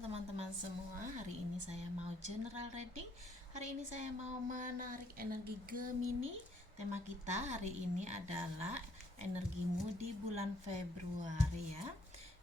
teman-teman semua. Hari ini saya mau general reading. Hari ini saya mau menarik energi Gemini. Tema kita hari ini adalah energimu di bulan Februari ya.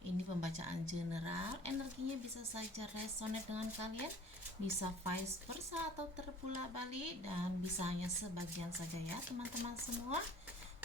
Ini pembacaan general. Energinya bisa saja resonate dengan kalian, bisa vice versa atau terpulak-balik, dan bisa hanya sebagian saja ya teman-teman semua.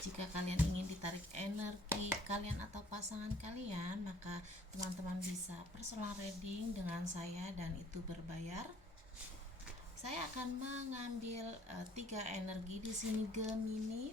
Jika kalian ingin ditarik energi kalian atau pasangan kalian, maka teman-teman bisa personal reading dengan saya dan itu berbayar. Saya akan mengambil tiga energi di sini Gemini.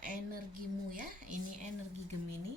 Energimu ya, ini energi Gemini.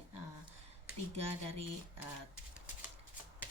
Tiga dari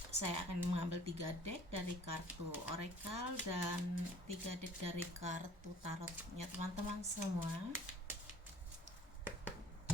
saya akan mengambil 3 deck dari kartu oracle dan 3 deck dari kartu tarotnya teman-teman semua.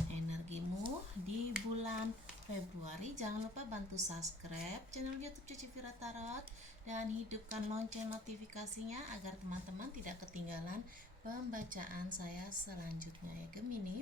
Energimu di bulan Februari, jangan lupa bantu subscribe channel YouTube Cici Vira Tarot dan hidupkan lonceng notifikasinya agar teman-teman tidak ketinggalan pembacaan saya selanjutnya ya Gemini.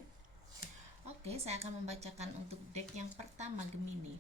Oke, saya akan membacakan untuk deck yang pertama Gemini.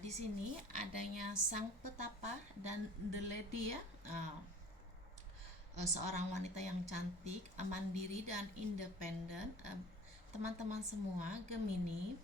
Di sini adanya Sang Petapa dan The Lady ya. Seorang wanita yang cantik, mandiri dan independen. Teman-teman semua Gemini.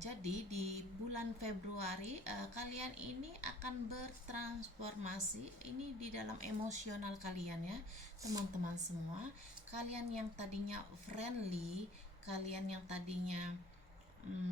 Jadi di bulan Februari kalian ini akan bertransformasi ini di dalam emosional kalian ya teman-teman semua. Kalian yang tadinya friendly, kalian yang tadinya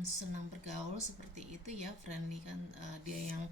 senang bergaul seperti itu ya, friendly kan, dia yang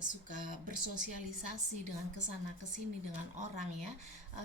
suka bersosialisasi dengan kesana kesini dengan orang ya.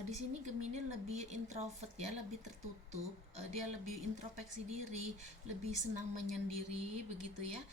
Di sini Gemini lebih introvert ya, lebih tertutup, dia lebih introspeksi diri, lebih senang menyendiri begitu ya.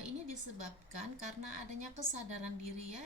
Ini disebabkan karena adanya kesadaran diri ya,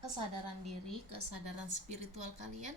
kesadaran diri, kesadaran spiritual kalian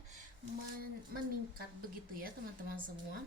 meningkat begitu ya teman-teman semua.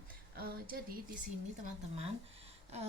Jadi di sini teman-teman,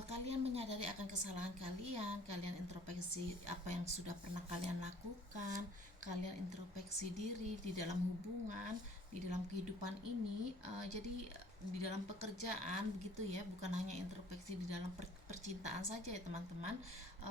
kalian menyadari akan kesalahan kalian, kalian introspeksi apa yang sudah pernah kalian lakukan, kalian introspeksi diri di dalam hubungan, di dalam kehidupan ini. Jadi di dalam pekerjaan begitu ya, bukan hanya introspeksi di dalam percintaan saja ya teman-teman.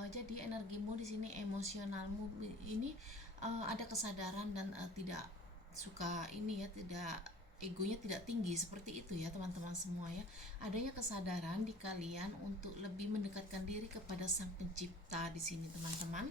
Jadi energimu di sini, emosionalmu ini ada kesadaran dan tidak suka ini ya, tidak egonya tidak tinggi seperti itu ya teman-teman semua ya. Adanya kesadaran di kalian untuk lebih mendekatkan diri kepada Sang Pencipta di sini teman-teman.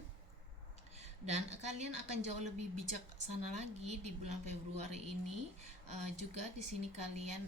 Dan kalian akan jauh lebih bijaksana lagi di bulan Februari ini. Juga di sini kalian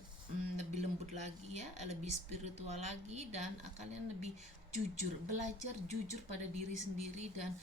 lebih lembut lagi ya, lebih spiritual lagi, dan kalian lebih jujur, belajar jujur pada diri sendiri dan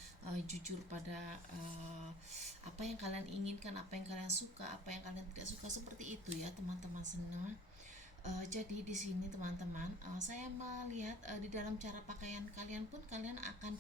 jujur pada apa yang kalian inginkan, apa yang kalian suka, apa yang kalian tidak suka, seperti itu ya teman-teman semua. Jadi di sini teman-teman, saya melihat di dalam cara pakaian kalian pun kalian akan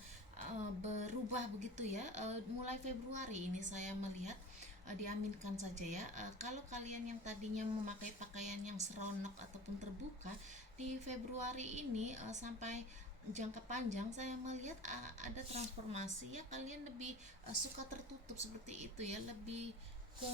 berubah begitu ya. Mulai Februari ini saya melihat, diaminkan saja ya. Kalau kalian yang tadinya memakai pakaian yang seronok ataupun terbuka, di Februari ini sampai jangka panjang saya melihat ada transformasi ya. Kalian lebih suka tertutup seperti itu ya, lebih ke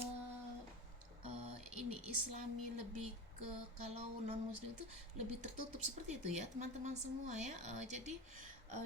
ini Islami, lebih ke, kalau non muslim itu lebih tertutup seperti itu ya teman-teman semua ya. Jadi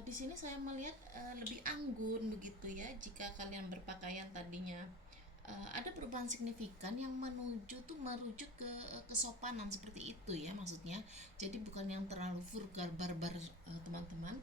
di sini saya melihat lebih anggun begitu ya. Jika kalian berpakaian tadinya ada perubahan signifikan yang merujuk ke kesopanan seperti itu ya maksudnya. Jadi bukan yang terlalu vulgar barbar teman-teman.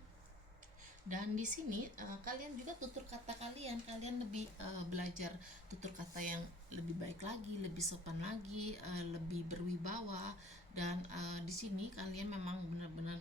Dan di sini kalian juga tutur kata kalian lebih belajar tutur kata yang lebih baik lagi, lebih sopan lagi, lebih berwibawa. Dan di sini kalian memang benar-benar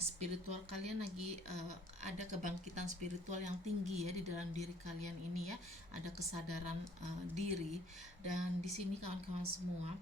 spiritual kalian lagi, ada kebangkitan spiritual yang tinggi ya di dalam diri kalian ini ya, ada kesadaran diri. Dan di sini kawan-kawan semua,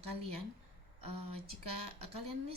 kalian jika kalian ini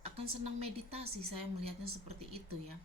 akan senang meditasi, saya melihatnya seperti itu ya,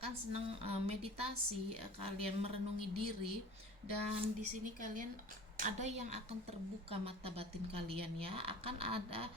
akan senang meditasi, kalian merenungi diri. Dan di sini kalian ada yang akan terbuka mata batin kalian ya, akan ada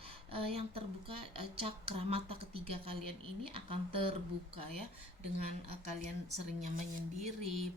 yang terbuka, cakra mata ketiga kalian ini akan terbuka ya, dengan kalian seringnya menyendiri,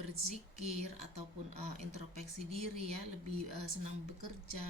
berzikir ataupun introspeksi diri ya, lebih senang bekerja,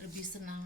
lebih senang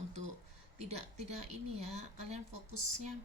untuk tidak ini ya, kalian fokusnya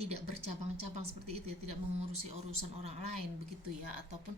tidak bercabang-cabang seperti itu ya, tidak mengurusi urusan orang lain begitu ya, ataupun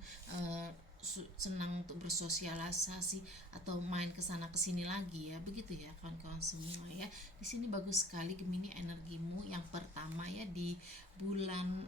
senang untuk bersosialisasi atau main ke sana ke sini lagi ya, begitu ya kawan-kawan semua ya. Di sini bagus sekali Gemini energimu yang pertama ya di bulan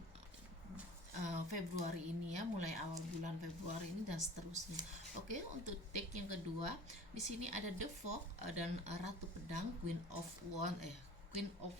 Februari ini ya, mulai awal bulan Februari ini dan seterusnya. Oke, untuk deck yang kedua, di sini ada The Fog dan Ratu Pedang, Queen of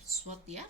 Sword ya.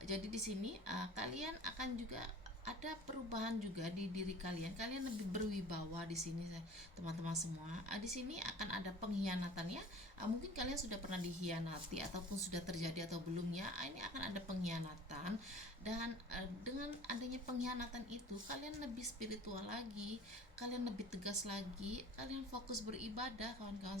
Jadi di sini kalian akan juga ada perubahan juga di diri kalian. Kalian lebih berwibawa di sini, teman-teman semua. Di sini akan ada pengkhianatan ya. Mungkin kalian sudah pernah dikhianati ataupun sudah terjadi atau belum ya. Ini akan ada pengkhianatan, dan dengan adanya pengkhianatan itu kalian lebih spiritual lagi, kalian lebih tegas lagi, kalian fokus beribadah kawan-kawan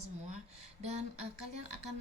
semua, dan kalian akan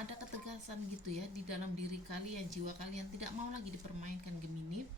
ada ketegasan gitu ya di dalam diri kalian, jiwa kalian tidak mau lagi dipermainkan Gemini.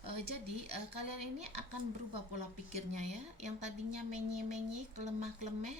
Jadi kalian ini akan berubah pola pikirnya ya, yang tadinya menye-menye, kelemah-kelemeh,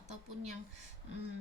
ataupun yang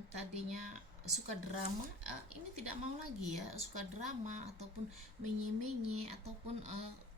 tadinya suka drama, ini tidak mau lagi ya suka drama ataupun menye-menye ataupun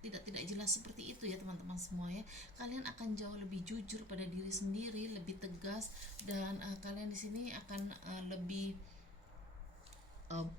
tidak jelas seperti itu ya teman-teman semua ya. Kalian akan jauh lebih jujur pada diri sendiri, lebih tegas, dan kalian di sini akan lebih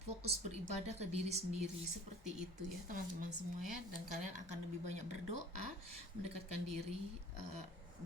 fokus beribadah ke diri sendiri seperti itu ya teman-teman semua ya. Dan kalian akan lebih banyak berdoa, mendekatkan diri,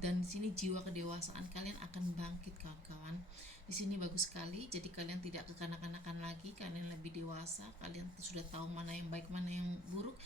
dan di sini jiwa kedewasaan kalian akan bangkit kawan-kawan. Di sini bagus sekali, jadi kalian tidak kekanak-kanakan lagi, kalian lebih dewasa, kalian sudah tahu mana yang baik mana yang buruk.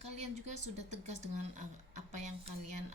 Kalian juga sudah tegas dengan apa yang kalian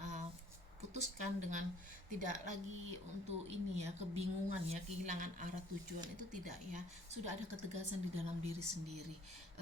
putuskan, dengan tidak lagi untuk ini ya kebingungan ya, kehilangan arah tujuan, itu tidak ya, sudah ada ketegasan di dalam diri sendiri.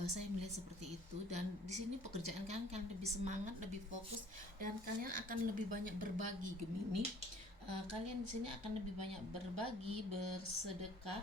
Saya melihat seperti itu, dan di sini pekerjaan kalian lebih semangat, lebih fokus, dan kalian akan lebih banyak berbagi Gemini. Kalian di sini akan lebih banyak berbagi, bersedekah.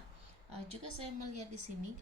Juga saya melihat di sini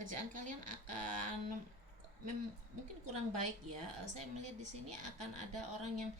kerjaan kalian akan mungkin kurang baik ya. Saya melihat di sini akan ada orang yang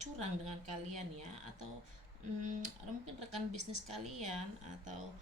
curang dengan kalian ya, atau mungkin rekan bisnis kalian, atau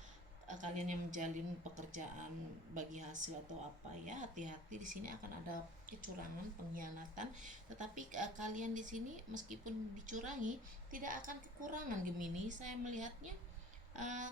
kalian yang menjalin pekerjaan bagi hasil atau apa ya. Hati-hati, di sini akan ada kecurangan, pengkhianatan, tetapi kalian di sini meskipun dicurangi tidak akan kekurangan Gemini. Saya melihatnya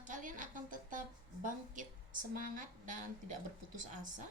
kalian akan tetap bangkit semangat dan tidak berputus asa,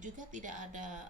juga tidak ada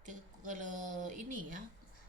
ke, ke ini ya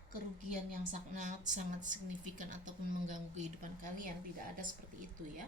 kerugian yang sangat sangat signifikan ataupun mengganggu kehidupan kalian, tidak ada seperti itu ya.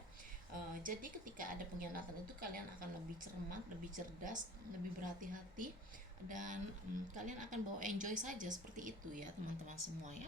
Jadi ketika ada pengkhianatan itu kalian akan lebih cermat, lebih cerdas, lebih berhati-hati, dan kalian akan bawa enjoy saja seperti itu ya teman-teman semua ya.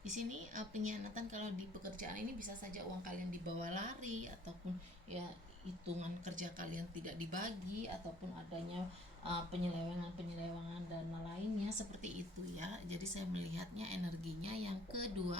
Di sini pengkhianatan kalau di pekerjaan ini bisa saja uang kalian dibawa lari, ataupun ya hitungan kerja kalian tidak dibagi, ataupun adanya penyelewengan dan lainnya seperti itu ya. Jadi saya melihatnya energinya yang kedua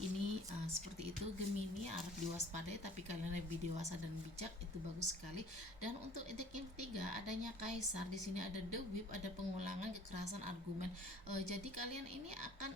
ini seperti itu Gemini, harap diwaspadai, tapi kalian lebih dewasa dan bijak, itu bagus sekali. Dan untuk deck yang ketiga adanya Kaisar, di sini ada The Whip, ada pengulangan, kekerasan, argumen. Jadi kalian ini akan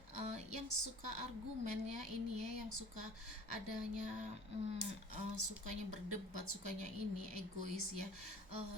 yang suka argumen ya, ini ya, yang suka adanya sukanya berdebat, sukanya ini egois ya.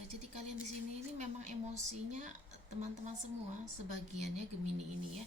Jadi kalian di sini ini memang emosinya teman-teman semua sebagiannya Gemini ini ya.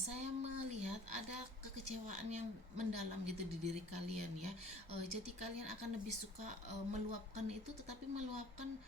Saya melihat ada kekecewaan yang mendalam gitu di diri kalian ya. Jadi kalian akan lebih suka meluapkan itu, tetapi meluapkan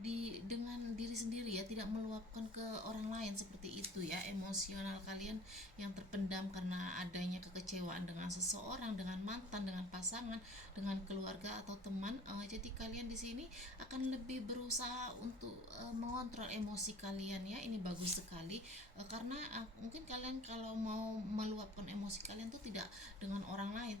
dengan diri sendiri ya, tidak meluapkan ke orang lain seperti itu ya. Emosional kalian yang terpendam karena adanya kekecewaan dengan seseorang, dengan mantan, dengan pasangan, dengan keluarga atau teman. Jadi kalian di sini akan lebih berusaha untuk mengontrol emosi kalian ya. Ini bagus sekali, karena mungkin kalian kalau mau meluapkan emosi kalian tuh tidak dengan orang lain,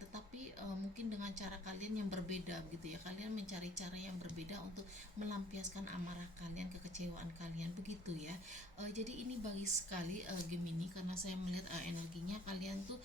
tetapi mungkin dengan cara kalian yang berbeda gitu ya. Kalian mencari cara yang berbeda untuk melampiaskan amarah kalian, kekecewaan kalian begitu ya. Jadi ini bagus sekali Gemini, karena saya melihat energinya kalian tuh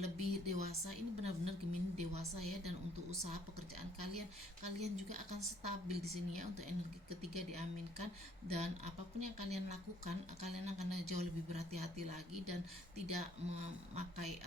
lebih dewasa. Ini benar-benar Gemini dewasa ya. Dan untuk usaha pekerjaan kalian juga akan stabil di sini ya. Untuk energi ketiga diaminkan, dan apapun yang kalian lakukan kalian akan jauh lebih berhati-hati lagi, dan tidak memakai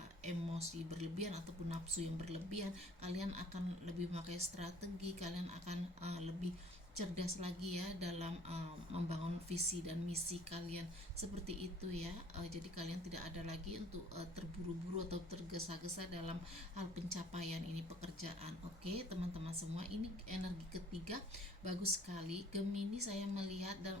emosi berlebihan ataupun nafsu yang berlebihan. Kalian akan lebih memakai strategi, kalian akan lebih cerdas lagi ya dalam membangun visi dan misi kalian seperti itu ya. Jadi kalian tidak ada lagi untuk terburu-buru atau tergesa-gesa dalam hal pencapaian ini pekerjaan. Oke, teman-teman semua, ini energi ketiga bagus sekali. Gemini saya melihat, dan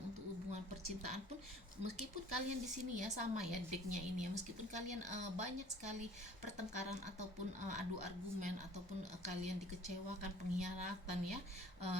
untuk hubungan percintaan pun meskipun kalian di sini ya sama ya decknya ini ya, meskipun kalian banyak sekali pertengkaran ataupun adu argumen ataupun kalian dikecewakan, pengkhianatan ya.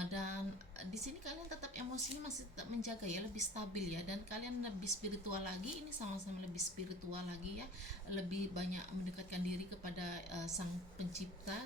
Dan di sini kalian tetap emosinya masih tetap menjaga ya, lebih stabil ya, dan kalian lebih spiritual lagi, ini sama-sama lebih spiritual lagi ya, lebih banyak mendekatkan diri kepada sang pencipta,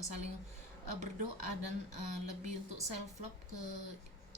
saling berdoa, dan lebih untuk self love ke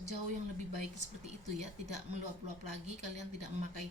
jauh yang lebih baik seperti itu ya, tidak meluap-luap lagi, kalian tidak memakai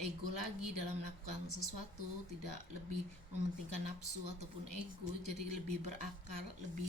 ego lagi dalam melakukan sesuatu, tidak lebih mementingkan nafsu ataupun ego, jadi lebih berakal, lebih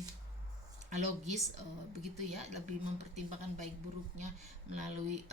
logis, begitu ya, lebih mempertimbangkan baik buruknya melalui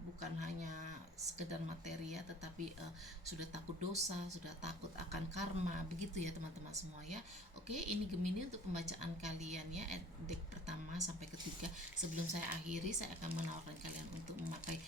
bukan hanya sekedar materi ya, tetapi sudah takut dosa, sudah takut akan karma, begitu ya teman-teman semua ya. Oke, ini Gemini untuk pembacaan kalian ya, deck pertama sampai ketiga. Sebelum saya akhiri, saya akan menawarkan kalian untuk memakai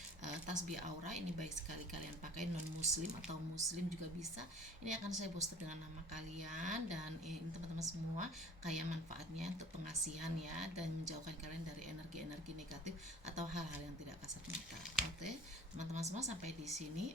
tasbih aura. Ini baik sekali kalian pakai, non muslim atau muslim juga bisa. Ini akan saya poster dengan nama kalian, dan ini teman-teman semua kayak manfaatnya untuk pengasihan ya, dan menjauhkan kalian dari energi-energi negatif atau hal-hal yang tidak kasat mata. Oke, teman-teman semua, sampai di sini.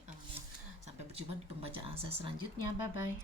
Sampai berjumpa di pembacaan saya selanjutnya. Bye bye.